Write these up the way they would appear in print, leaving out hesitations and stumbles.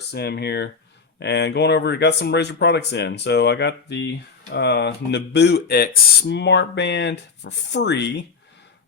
Sim here, and going over, got some Razer products in. So I got the Naboo X Smart Band for free.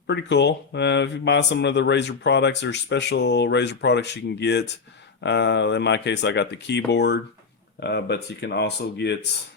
Pretty cool. If you buy some of the Razer products, there's special Razer products you can get. In my case, I got the keyboard, but you can also get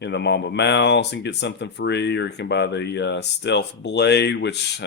the Mamba mouse and get something free, or you can buy the Stealth Blade, which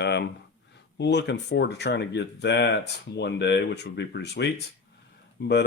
looking forward to trying to get that one day, which would be pretty sweet. But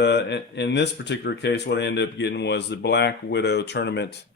in this particular case, what I ended up getting was the BlackWidow Tournament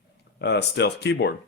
Stealth keyboard,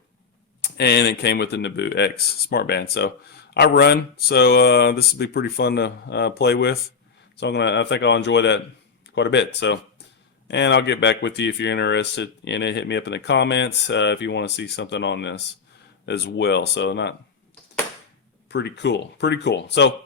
and it came with the Naboo X Smart Band. So I run, so this will be pretty fun to play with. So I think I'll enjoy that quite a bit. So, and I'll get back with you if you're interested in it. Hit me up in the comments if you want to see something on this as well. So pretty cool, pretty cool. So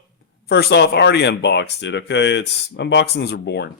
first off, I already unboxed it. Okay, unboxings are boring.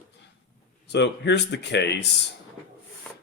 So here's the case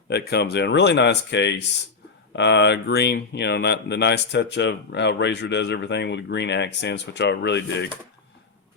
that comes in. Really nice case. Green, not the nice touch of how Razer does everything with green accents, which I really dig.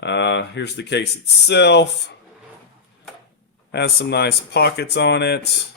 Here's the case itself. Has some nice pockets on it.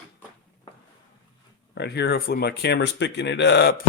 Right here, hopefully my camera's picking it up.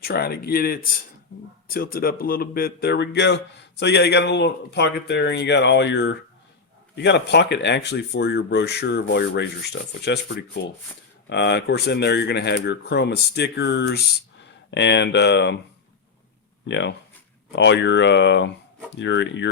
Trying to get it tilted up a little bit. There we go. So yeah, you got a little pocket there, and you got a pocket actually for your brochure of all your Razer stuff, which that's pretty cool. Of course, in there you're going to have your Chroma stickers and all your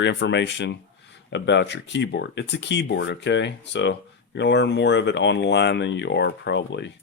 information about your keyboard. It's a keyboard, okay? So you're going to learn more of it online than you are probably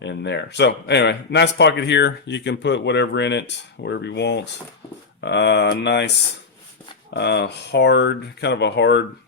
in there. So anyway, nice pocket here. You can put whatever in it, wherever you want. Nice hard, kind of a hard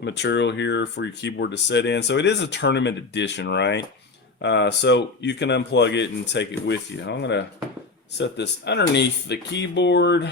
material here for your keyboard to set in. So it is a tournament edition, right? So you can unplug it and take it with you. I'm gonna set this underneath the keyboard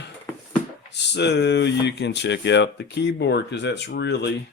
so you can check out the keyboard, because that's really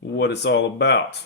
what it's all about.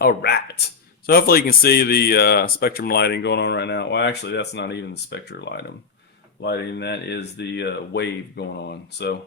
All right. So hopefully you can see the spectrum lighting going on right now. Well, actually, that's not even the spectrum lighting. That is the wave going on. So,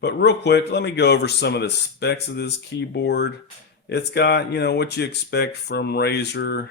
but real quick, let me go over some of the specs of this keyboard. It's got, what you expect from Razer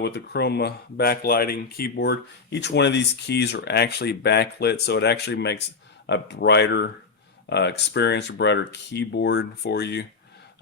with the Chroma backlighting keyboard. Each one of these keys are actually backlit, so it actually makes a brighter experience, a brighter keyboard for you.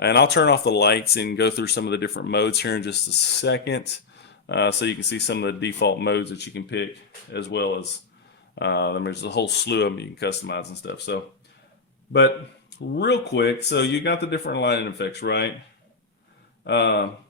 And I'll turn off the lights and go through some of the different modes here in just a second, so you can see some of the default modes that you can pick, as well as there's a whole slew of them you can customize and stuff. So, but real quick, so you got the different lighting effects, right?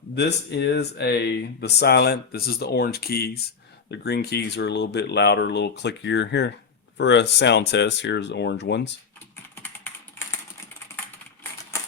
This is the silent. This is the orange keys. The green keys are a little bit louder, a little clickier. Here, for a sound test, here's the orange ones.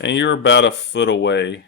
And you're about a foot away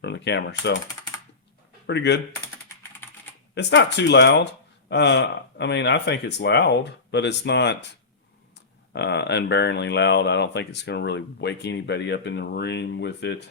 from the camera, so pretty good. It's not too loud. I think it's loud, but it's not unbearingly loud. I don't think it's going to really wake anybody up in the room with it,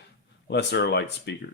unless they're a light sleeper.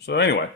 So anyway,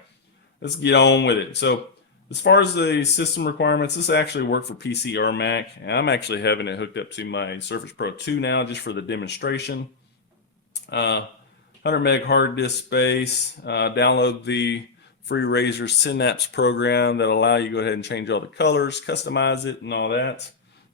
let's get on with it. So as far as the system requirements, this actually worked for PC or Mac, and I'm actually having it hooked up to my Surface Pro 2 now, just for the demonstration. 100 meg hard disk space. Download the free Razer Synapse program that allow you to go ahead and change all the colors, customize it, and all that.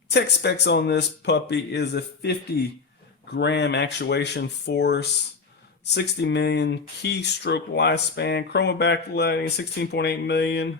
Tech specs on this puppy is a 50-gram actuation force, 60 million keystroke lifespan, Chroma backlighting, 16.8 million.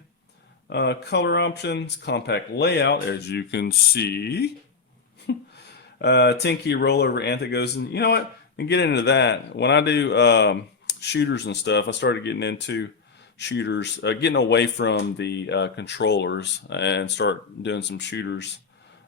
Color options, compact layout, as you can see. 10-key rollover anti-ghost. And you know what? And get into that. When I do shooters and stuff, I started getting into shooters, getting away from the controllers and start doing some shooters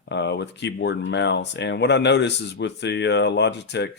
with keyboard and mouse. And what I noticed is with the Logitech,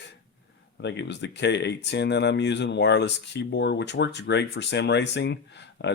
I think it was the K810 that I'm using, wireless keyboard, which works great for sim racing,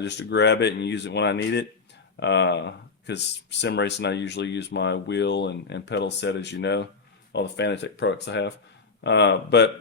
just to grab it and use it when I need it. Because sim racing, I usually use my wheel and pedal set, as you know, all the Fanatec products I have. But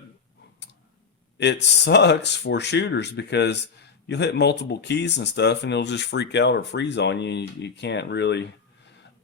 it sucks for shooters because you'll hit multiple keys and stuff, and it'll just freak out or freeze on you. You can't really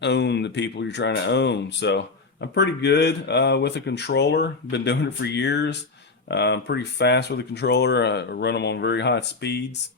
own the people you're trying to own. So I'm pretty good with a controller. Been doing it for years. I'm pretty fast with a controller. I run them on very high speeds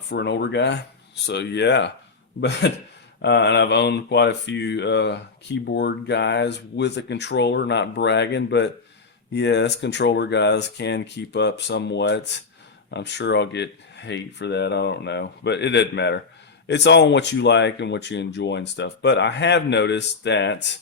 for an older guy. So yeah, but and I've owned quite a few keyboard guys with a controller. Not bragging, but yes, controller guys can keep up somewhat. I'm sure I'll get hate for that. I don't know, but it doesn't matter. It's all on what you like and what you enjoy and stuff. But I have noticed that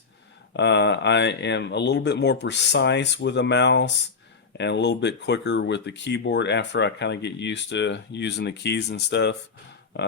I am a little bit more precise with a mouse and a little bit quicker with the keyboard after I kind of get used to using the keys and stuff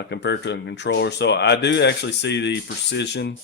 compared to a controller. So I do actually see the precision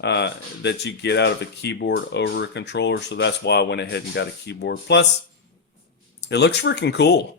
that you get out of a keyboard over a controller. So that's why I went ahead and got a keyboard. Plus, it looks freaking cool.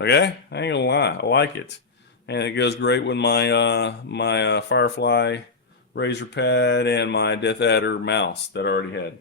Okay, I ain't gonna lie, I like it, and it goes great with my my Firefly Razer pad and my Deathadder mouse that I already had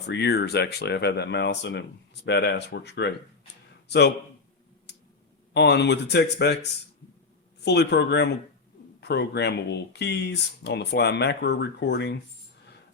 for years. Actually, I've had that mouse and it's badass, works great. So on with the tech specs, fully programmable keys, on the fly macro recording.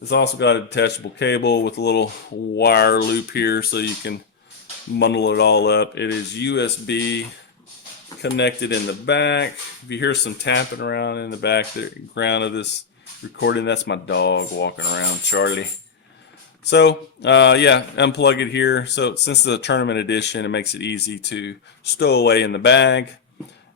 It's also got a detachable cable with a little wire loop here so you can bundle it all up. It is USB connected in the back. If you hear some tapping around in the background of this recording, that's my dog walking around, Charlie. So yeah, unplug it here. So since the tournament edition, it makes it easy to stow away in the bag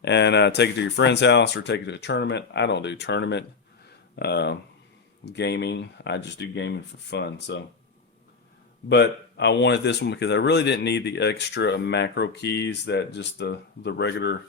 and take it to your friend's house or take it to a tournament. I don't do tournament gaming. I just do gaming for fun. So, but I wanted this one because I really didn't need the extra macro keys that just the regular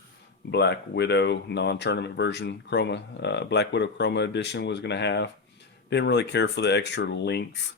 BlackWidow non-tournament version Chroma, BlackWidow Chroma edition was going to have. Didn't really care for the extra length.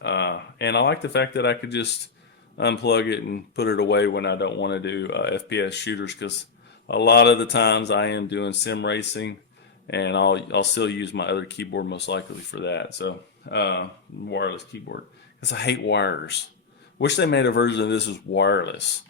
And I like the fact that I could just unplug it and put it away when I don't want to do FPS shooters, because a lot of the times I am doing sim racing and I'll still use my other keyboard most likely for that. So wireless keyboard, because I hate wires. Wish they made a version of this as wireless,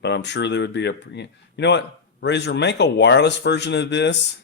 but I'm sure there would be a, you know what, Razer, make a wireless version of this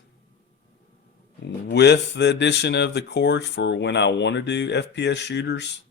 with the addition of the cords for when I want to do FPS shooters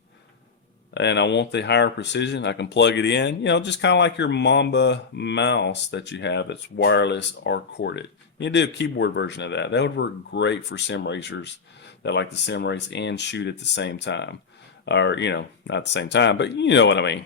and I want the higher precision. I can plug it in, you know, just kind of like your Mamba mouse that you have. It's wireless or corded. You do a keyboard version of that. That would work great for sim racers that like to sim race and shoot at the same time. Or, you know, not at the same time, but you know what I mean.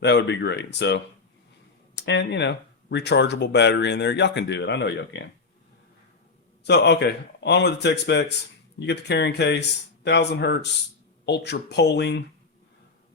That would be great. So, and, you know, rechargeable battery in there. Y'all can do it. I know y'all can. So, okay, on with the tech specs. You get the carrying case, 1000 hertz, ultra polling,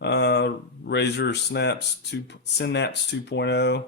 Razer Synapse 2.0.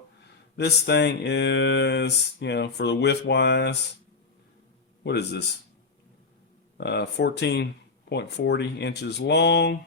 This thing is, you know, for the width-wise, what is this? 14.40 inches long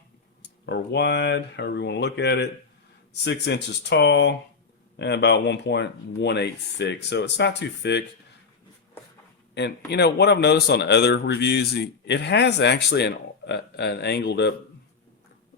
or wide, however you want to look at it. 6 inches tall and about 1.18 thick. So it's not too thick. And you know what I've noticed on other reviews, it has actually an angled up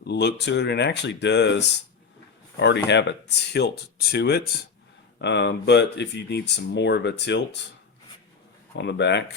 look to it, and actually does already have a tilt to it. But if you need some more of a tilt on the back,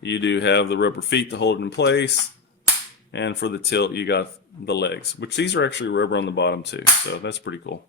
you do have the rubber feet to hold it in place, and for the tilt you got the legs, which these are actually rubber on the bottom too, so that's pretty cool.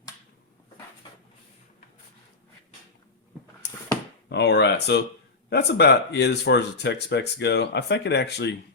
Alright, so that's about it as far as the tech specs go. I think it actually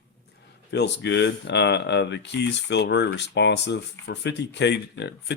feels good. The keys feel very responsive. For 50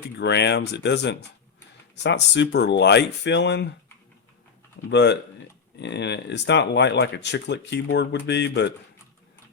grams, it's not super light feeling, but it's not light like a chiclet keyboard would be,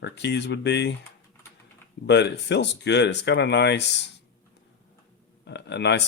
or keys would be, but it feels good. It's got a nice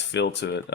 feel to it.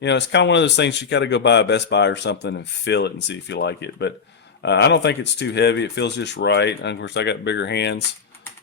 You know, it's kind of one of those things you got to go buy a Best Buy or something and feel it and see if you like it. But I don't think it's too heavy. It feels just right. And of course, I got bigger hands,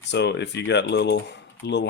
so if you got little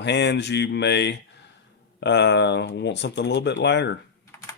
hands, you may want something a little bit lighter.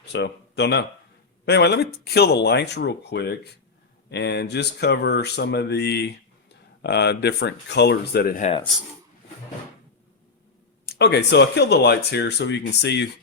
So don't know. But anyway, let me kill the lights real quick and just cover some of the different colors that it has. Okay, so I killed the lights here so you can see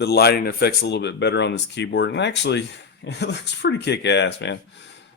the lighting effect's a little bit better on this keyboard. And actually, it looks pretty kick-ass, man.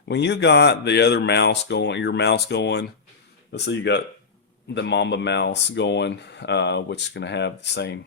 When you got the other mouse going, your mouse going, let's say you got the Mamba mouse going, which is going to have the same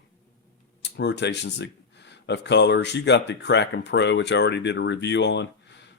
rotations of colors. You got the Kraken Pro, which I already did a review on,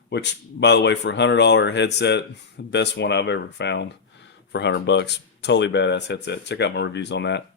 which, by the way, for a $100 headset, the best one I've ever found for $100. Totally badass headset. Check out my reviews on that.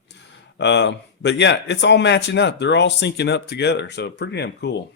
But yeah, it's all matching up. They're all syncing up together, so pretty damn cool.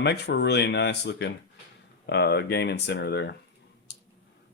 Makes for a really nice looking gaming center there.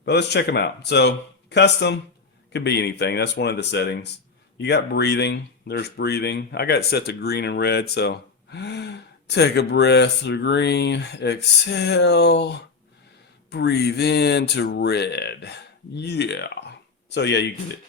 But let's check them out. So custom could be anything. That's one of the settings. You got breathing. There's breathing. I got it set to green and red, so take a breath to green, exhale, breathe in to red. Yeah. So yeah, you get it.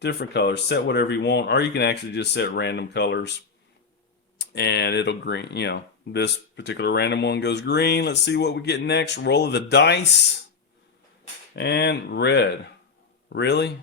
Different colors. Set whatever you want, or you can actually just set random colors and it'll green. You know, this particular random one goes green. Let's see what we get next. Roll of the dice and red. Really?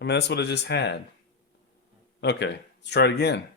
I mean, that's what I just had. Okay, let's try it again.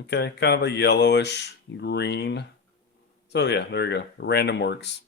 Okay, kind of a yellowish green. So yeah, there you go. Random works.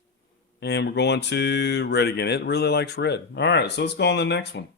And we're going to red again. It really likes red. All right, so let's go on to the next one.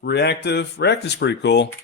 Reactive. Reactive is pretty cool.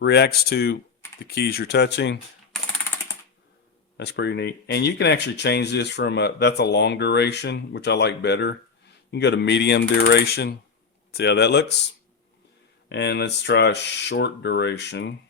Reacts to the keys you're touching. That's pretty neat. And you can actually change this from that's a long duration, which I like better. You can go to medium duration. See how that looks? And let's try short duration.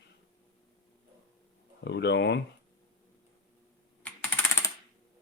Hold on.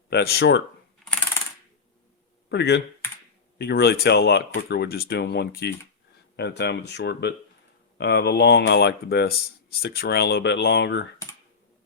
That's short. Pretty good. You can really tell a lot quicker with just doing one key at a time with the short, but the long I like the best. Sticks around a little bit longer.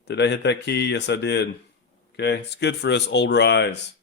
Did I hit that key? Yes, I did. Okay, it's good for us older eyes.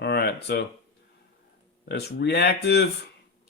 All right, so that's reactive.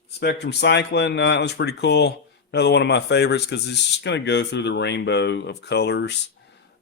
Spectrum cycling. That one's pretty cool. Another one of my favorites because it's just going to go through the rainbow of colors.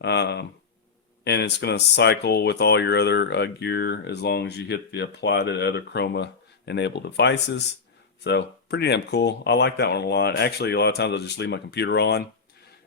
And it's going to cycle with all your other gear as long as you hit the apply to other Chroma enabled devices. So pretty damn cool. I like that one a lot. Actually, a lot of times I'll just leave my computer on,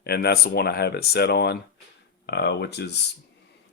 and that's the one I have it set on, which is,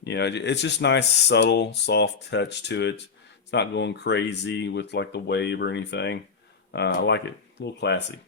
you know, it's just nice, subtle, soft touch to it. It's not going crazy with like the wave or anything. I like it. A little classy.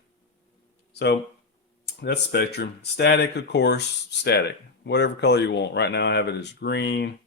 So that's spectrum. Static, of course, static. Whatever color you want. Right now I have it as green.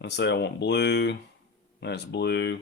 Let's say I want blue. That's blue.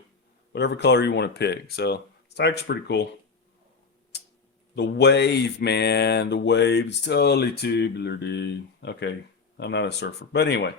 Whatever color you want to pick. So static's pretty cool. The wave, man. The wave is totally tubular, dude. Okay, I'm not a surfer. But anyway,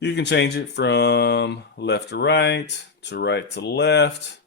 you can change it from left to right to left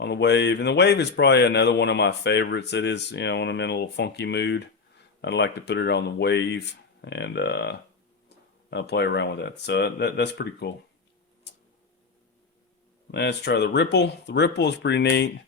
on the wave. And the wave is probably another one of my favorites. It is, you know, when I'm in a little funky mood, I'd like to put it on the wave and I'll play around with that. So that's pretty cool. Let's try the ripple. The ripple is pretty neat.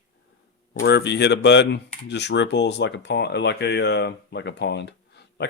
Wherever you hit a button, it just ripples like a pond, like a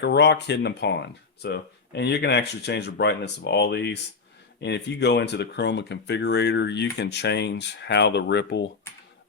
rock hitting a pond. So, and you can actually change the brightness of all these. And if you go into the Chroma configurator, you can change how the ripple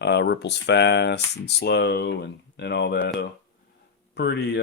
ripples fast and slow and all that. So pretty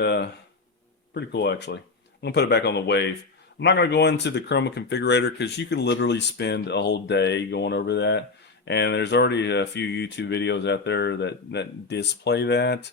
cool actually. I'm gonna put it back on the wave. I'm not gonna go into the Chroma configurator because you can literally spend a whole day going over that. And there's already a few YouTube videos out there that display that.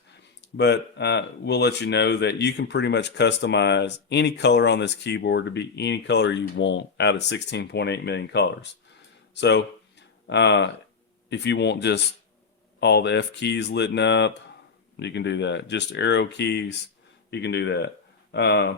But we'll let you know that you can pretty much customize any color on this keyboard to be any color you want out of 16.8 million colors. So if you want just all the F keys lit up, you can do that. Just arrow keys, you can do that.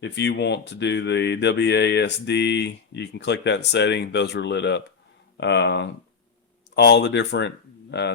If you want to do the WASD, you can click that setting. Those are lit up. All the different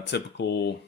typical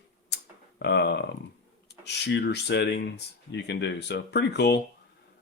shooter settings you can do. So pretty cool.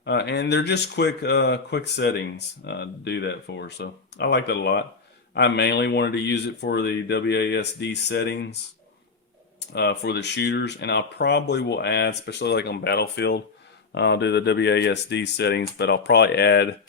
And they're just quick settings to do that for. So I like that a lot. I mainly wanted to use it for the WASD settings for the shooters, and I probably will add, especially like on Battlefield, I'll do the WASD settings, but I'll probably add,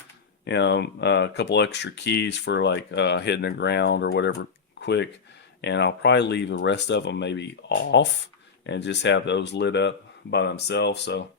you know, a couple extra keys for like hitting the ground or whatever quick, and I'll probably leave the rest of them maybe off and just have those lit up by themselves. So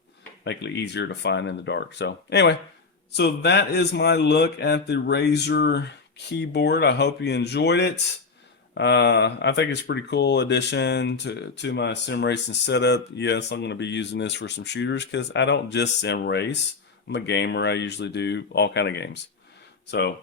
make it easier to find in the dark. So anyway, so that is my look at the Razer keyboard. I hope you enjoyed it. I think it's a pretty cool addition to my sim racing setup. Yes, I'm going to be using this for some shooters because I don't just sim race. I'm a gamer. I usually do all kind of games. So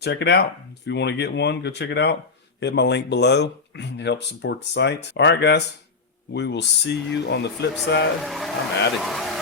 check it out. If you want to get one, go check it out. Hit my link below. It helps support the site. All right, guys. We will see you on the flip side. I'm out of here.